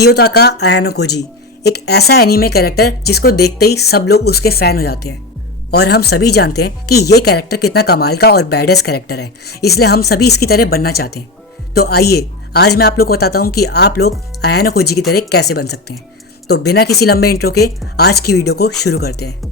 कियोताका आयानो koji, एक ऐसा anime character जिसको देखते ही सब लोग उसके फैन हो जाते हैं। और हम सभी जानते हैं कि ये कैरेक्टर कितना कमाल का और बैडेस्ट कैरेक्टर है, इसलिए हम सभी इसकी तरह बनना चाहते हैं। तो आइए आज मैं आप लोग को बताता हूँ कि आप लोग आयानो koji की तरह कैसे बन सकते हैं। तो बिना किसी लंबे इंट्रो के आज की वीडियो को शुरू करते हैं।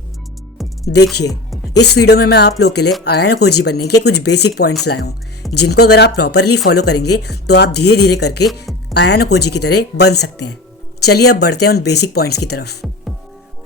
देखिए, इस वीडियो में मैं आप लोग के लिए आयानो koji बनने के कुछ बेसिक पॉइंट्स लाया हूँ, जिनको अगर आप प्रॉपरली फॉलो करेंगे तो आप धीरे धीरे करके आयानो koji की तरह बन सकते हैं। चलिए अब बढ़ते हैं उन बेसिक पॉइंट्स की तरफ।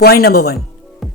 पॉइंट नंबर 1,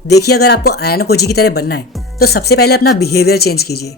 देखिए अगर आपको आयानो koji की तरह बनना है तो सबसे पहले अपना बिहेवियर चेंज कीजिए।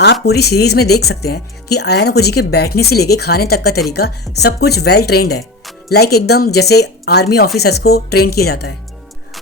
आप पूरी सीरीज में देख सकते हैं कि आयानो koji के बैठने से लेके खाने तक का तरीका सब कुछ वेल ट्रेंड है, लाइक एकदम जैसे आर्मी ऑफिसर्स को ट्रेन किया जाता है।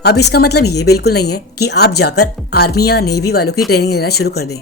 अब इसका मतलब ये बिल्कुल नहीं है कि आप जाकर आर्मी या नेवी वालों की ट्रेनिंग लेना शुरू कर दें।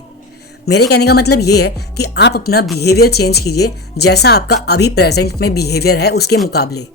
मेरे कहने का मतलब ये है कि आप अपना बिहेवियर चेंज कीजिए, जैसा आपका अभी प्रेजेंट में बिहेवियर है उसके मुकाबले।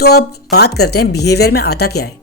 तो अब बात करते हैं बिहेवियर में आता क्या है।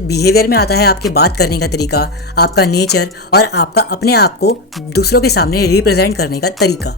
बिहेवियर में आता है आपके बात करने का तरीका, आपका नेचर और आपका अपने आप को दूसरों के सामने रिप्रेजेंट करने का तरीका।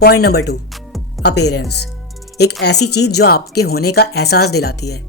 पॉइंट नंबर 2, अपीयरेंस, एक ऐसी चीज़ जो आपके होने का एहसास दिलाती है।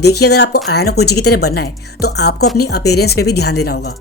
देखिए अगर आपको आयानो koji की तरह बनना है तो आपको अपनी अपीयरेंस पे भी ध्यान देना होगा।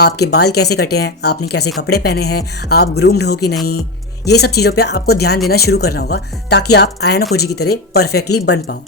आपके बाल कैसे कटे हैं, आपने कैसे कपड़े पहने हैं, आप ग्रूम्ड हो कि नहीं, ये सब चीज़ों पे आपको ध्यान देना शुरू करना होगा ताकि आप आयानो koji की तरह परफेक्टली बन पाओ।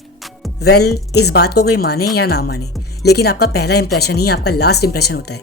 इस बात को कोई माने या ना माने, लेकिन आपका पहला इंप्रेशन ही आपका लास्ट इंप्रेशन होता है।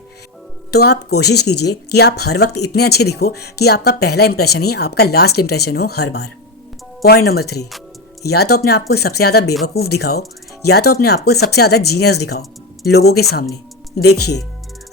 तो आप कोशिश कीजिए कि आप हर वक्त इतने अच्छे दिखो कि आपका पहला इंप्रेशन ही आपका लास्ट इंप्रेशन हो हर बार। पॉइंट नंबर 3, या तो अपने आप को सबसे ज़्यादा बेवकूफ़ दिखाओ या तो अपने आप को सबसे ज़्यादा जीनियस दिखाओ लोगों के सामने। देखिए,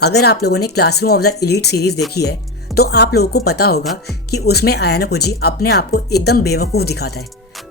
अगर आप लोगों ने classroom of the elite series देखी है तो आप लोगों को पता होगा कि उसमें आयानो koji अपने आप को एकदम बेवकूफ़ दिखाता है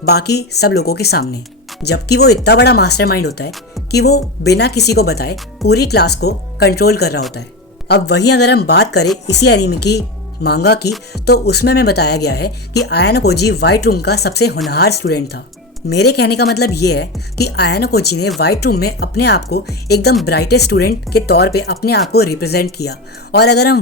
बाकी सब लोगों के सामने, जबकि वो इतना बड़ा मास्टरमाइंड होता है कि वो बिना किसी को बताए पूरी क्लास को कंट्रोल कर रहा होता है। अब वहीं अगर हम बात करें इसी एनीमे की मांगा की, तो उसमें हमें बताया गया है कि आयानो koji व्हाइट रूम का सबसे होनहार स्टूडेंट था। मेरे कहने का मतलब ये है कि आयानो koji ने व्हाइट रूम में अपने आप को एकदम ब्राइटेस्ट स्टूडेंट के तौर पे अपने आप को रिप्रेजेंट किया। और अगर हम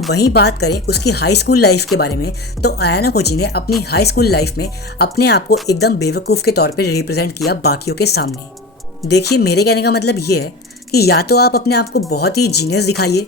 वहीं बात करें उसकी हाई स्कूल लाइफ के बारे में, तो आयानो koji ने अपनी हाई स्कूल लाइफ में अपने आप को एकदम बेवकूफ़ के तौर पे रिप्रेजेंट किया बाकियों के सामने। देखिए, मेरे कहने का मतलब ये है कि या तो आप अपने आप को बहुत ही जीनियस दिखाइए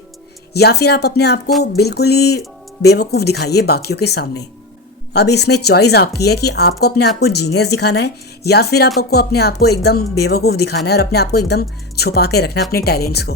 या फिर आप अपने आप को बिल्कुल ही बेवकूफ़ दिखाइए बाकियों के सामने। अब इसमें चॉइस आपकी है कि आपको अपने आप को जीनियस दिखाना है या फिर आपको अपने आप को एकदम बेवकूफ़ दिखाना है और अपने आप को एकदम छुपा के रखना है अपने टैलेंट्स को।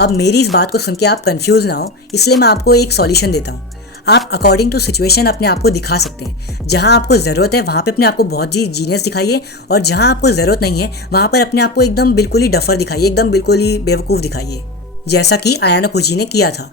अब मेरी इस बात को सुन के आप कंफ्यूज ना हो, इसलिए मैं आपको एक सॉल्यूशन देता हूँ। आप अकॉर्डिंग टू सिचुएशन अपने आप को दिखा सकते हैं। जहाँ आपको ज़रूरत है वहाँ पे अपने आप को बहुत ही जीनियस दिखाइए, और जहाँ आपको ज़रूरत नहीं है वहाँ पर अपने आप को एकदम बिल्कुल ही डफर दिखाइए, एकदम बिल्कुल ही बेवकूफ़ दिखाइए, जैसा कि आयानो koji ने किया था।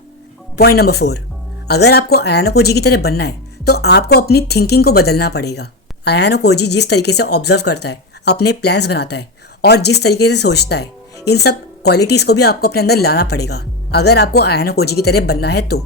पॉइंट नंबर 4, अगर आपको आयानो koji की तरह बनना है तो आपको अपनी थिंकिंग को बदलना पड़ेगा। आयानो koji जिस तरीके से ऑब्जर्व करता है, अपने प्लान्स बनाता है और जिस तरीके से सोचता है, इन सब क्वालिटीज़ को भी आपको अपने अंदर लाना पड़ेगा अगर आपको आयानो koji की तरह बनना है तो।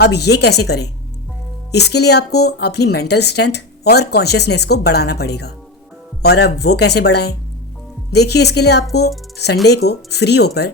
अब ये कैसे करें? इसके लिए आपको अपनी मेंटल स्ट्रेंथ और कॉन्शियसनेस को बढ़ाना पड़ेगा। और अब वो कैसे बढ़ाएं? देखिए, इसके लिए आपको संडे को फ्री होकर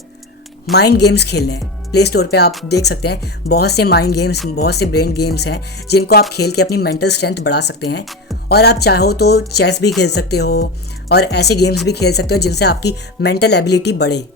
माइंड गेम्स खेलने हैं। प्ले स्टोर पे आप देख सकते हैं बहुत से माइंड गेम्स, बहुत से ब्रेन गेम्स हैं जिनको आप खेल के अपनी मेंटल स्ट्रेंथ बढ़ा सकते हैं। और आप चाहो तो चेस भी खेल सकते हो और ऐसे गेम्स भी खेल सकते हो जिनसे आपकी मेंटल एबिलिटी बढ़े।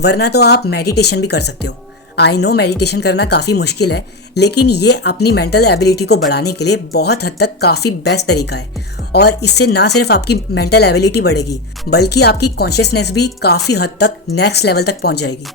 वरना तो आप मेडिटेशन भी कर सकते हो। आई नो मेडिटेशन करना काफ़ी मुश्किल है, लेकिन ये अपनी मेंटल एबिलिटी को बढ़ाने के लिए बहुत हद तक काफ़ी बेस्ट तरीका है। और इससे ना सिर्फ आपकी मेंटल एबिलिटी बढ़ेगी बल्कि आपकी कॉन्शियसनेस भी काफ़ी हद तक नेक्स्ट लेवल तक पहुंच जाएगी।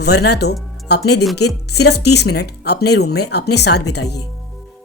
वरना तो अपने दिन के सिर्फ 30 मिनट अपने रूम में अपने साथ बिताइए।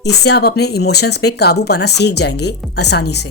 इससे आप अपने इमोशंस पे काबू पाना सीख जाएंगे आसानी से।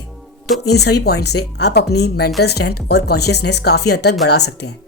तो इन सभी पॉइंट से आप अपनी मेंटल स्ट्रेंथ और कॉन्शियसनेस काफ़ी हद तक बढ़ा सकते हैं।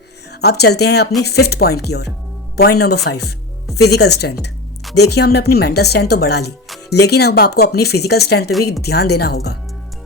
अब चलते हैं अपने 5th पॉइंट की ओर। Point number 5, physical strength. देखिए, हमने अपनी मेंटल स्ट्रेंथ तो बढ़ा ली, लेकिन अब आपको अपनी फिजिकल स्ट्रेंथ पे भी ध्यान देना होगा।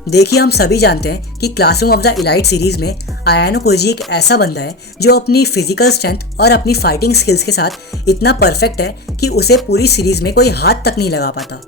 देखिए, हम सभी जानते हैं कि classroom of the elite series में आयानो koji एक ऐसा बंदा है जो अपनी फिजिकल स्ट्रेंथ और अपनी फाइटिंग स्किल्स के साथ इतना परफेक्ट है कि उसे पूरी सीरीज़ में कोई हाथ तक नहीं लगा पाता।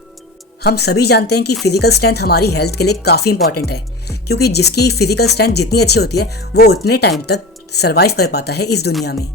हम सभी जानते हैं कि फिजिकल स्ट्रेंथ हमारी हेल्थ के लिए काफ़ी इंपॉर्टेंट है, क्योंकि जिसकी फिजिकल स्ट्रेंथ जितनी अच्छी होती है वो उतने टाइम तक सर्वाइव कर पाता है इस दुनिया में।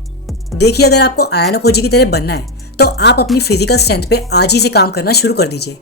देखिए, अगर आपको आयानो koji की तरह बनना है तो आप अपनी फिजिकल स्ट्रेंथ पे आज ही से काम करना शुरू कर दीजिए।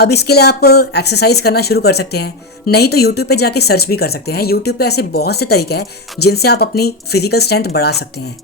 अब इसके लिए आप एक्सरसाइज करना शुरू कर सकते हैं, नहीं तो यूट्यूब पे जाके सर्च भी कर सकते हैं। यूट्यूब पे ऐसे बहुत से तरीके हैं जिनसे आप अपनी फिजिकल स्ट्रेंथ बढ़ा सकते हैं।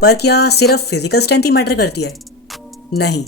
पर क्या सिर्फ फिजिकल स्ट्रेंथ ही मैटर करती है? नहीं,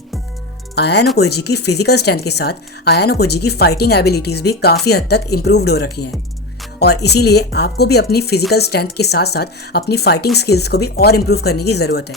आयान ओकोजी की फिजिकल स्ट्रेंथ के साथ आयान ओकोजी की फाइटिंग एबिलिटीज़ भी काफ़ी हद तक इम्प्रूव्ड हो रखी हैं, और इसीलिए आपको भी अपनी फिजिकल स्ट्रेंथ के साथ साथ अपनी फाइटिंग स्किल्स को भी और इम्प्रूव करने की ज़रूरत है।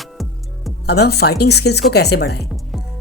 अब हम फाइटिंग स्किल्स को कैसे बढ़ाएं?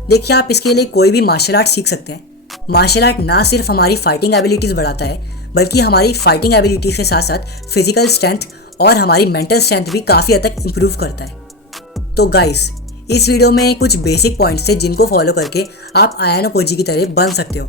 देखिए, आप इसके लिए कोई भी मार्शल आर्ट सीख सकते हैं। मार्शल आर्ट ना सिर्फ हमारी फाइटिंग एबिलिटीज़ बढ़ाता है, बल्कि हमारी फाइटिंग एबिलिटीज़ के साथ साथ फिजिकल स्ट्रेंथ और हमारी मेंटल स्ट्रेंथ भी काफ़ी हद तक इम्प्रूव करता है। तो गाइस, इस वीडियो में कुछ बेसिक पॉइंट्स थे जिनको फॉलो करके आप आयान ओकोजी की तरह बन सकते हो।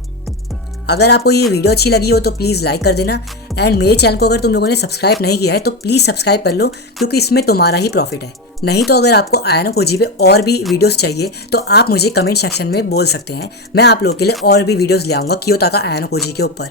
अगर आपको ये वीडियो अच्छी लगी हो तो प्लीज़ लाइक कर देना, एंड मेरे चैनल को अगर तुम लोगों ने सब्सक्राइब नहीं किया है तो प्लीज़ सब्सक्राइब कर लो, क्योंकि इसमें तुम्हारा ही प्रॉफिट है। नहीं तो अगर आपको आयान ओकोजी पे और भी वीडियोस चाहिए तो आप मुझे कमेंट सेक्शन में बोल सकते हैं, मैं आप लोगों के लिए और भी वीडियोस ले आऊँगा कियोताका आयान ओकोजी के ऊपर।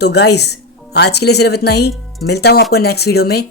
तो गाइस, आज के लिए सिर्फ इतना ही। मिलता हूँ आपको नेक्स्ट वीडियो में।